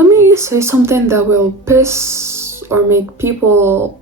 let me say something that will piss or make people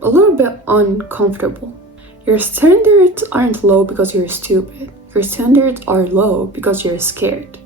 a little bit uncomfortable. Your standards aren't low because you're stupid. Your standards are low because you're scared.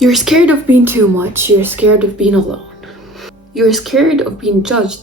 You're scared of being too much. You're scared of being alone. You're scared of being judged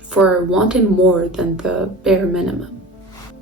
for wanting more than the bare minimum.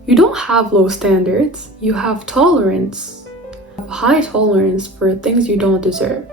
You don't have low standards. You have tolerance. High tolerance for things you don't deserve.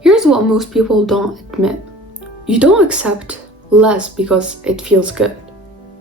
Here's what most people don't admit. You don't accept less because it feels good.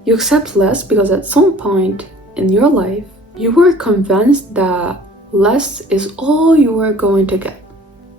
You accept less because at some point in your life, you were convinced that less is all you were going to get.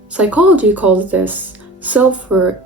Psychology calls this self-worth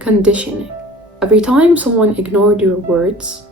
conditioning. Every time someone ignored your words,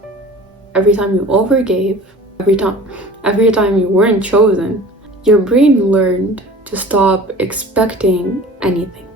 every time you overgave, every time you weren't chosen, your brain learned to stop expecting anything.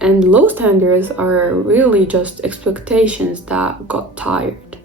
And low standards are really just expectations that got tired.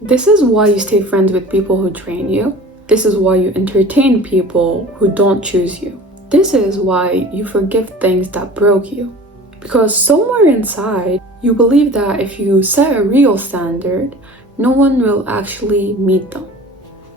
This is why you stay friends with people who drain you. This is why you entertain people who don't choose you. This is why you forgive things that broke you. Because somewhere inside, you believe that if you set a real standard, no one will actually meet them.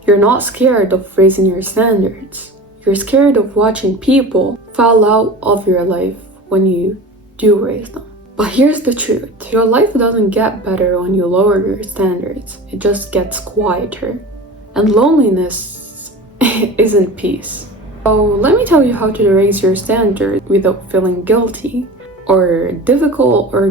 You're not scared of raising your standards. You're scared of watching people fall out of your life when you do raise them. But here's the truth. Your life doesn't get better when you lower your standards. It just gets quieter. And loneliness isn't peace. So let me tell you how to raise your standards without feeling guilty or difficult or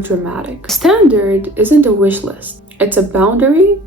dramatic. A standard isn't a wish list. It's a boundary.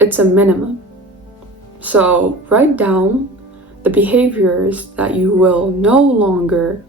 It's a minimum. So write down the behaviors that you will no longer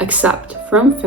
accept from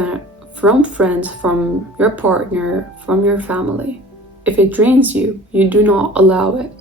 friends, from your partner, from your family. If it drains you, you do not allow it.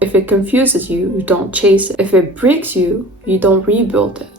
If it confuses you, you don't chase it. If it breaks you, you don't rebuild it.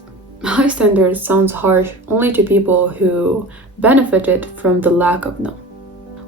High standards sounds harsh only to people who benefited from the lack of them.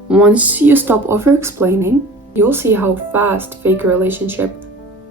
Once you stop over-explaining, you'll see how fast fake relationships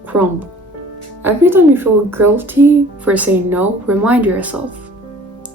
crumble. Every time you feel guilty for saying no, remind yourself,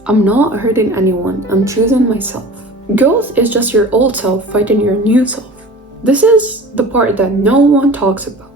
I'm not hurting anyone, I'm choosing myself. Growth is just your old self fighting your new self. This is the part that no one talks about.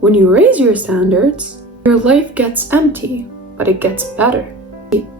When you raise your standards, your life gets empty, but it gets better.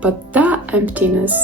But that emptiness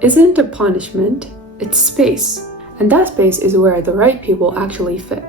isn't a punishment, it's space. And that space is where the right people actually fit.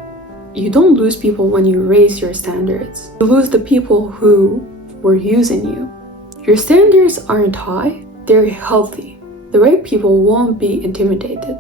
You don't lose people when you raise your standards. You lose the people who were using you. Your standards aren't high, they're healthy. The right people won't be intimidated.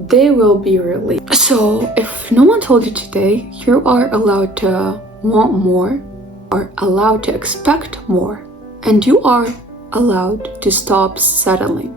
They will be relieved. So if no one told you today, you are allowed to want more, are allowed to expect more, and you are allowed to stop settling.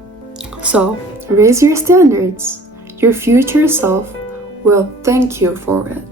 So raise your standards. Your future self will thank you for it.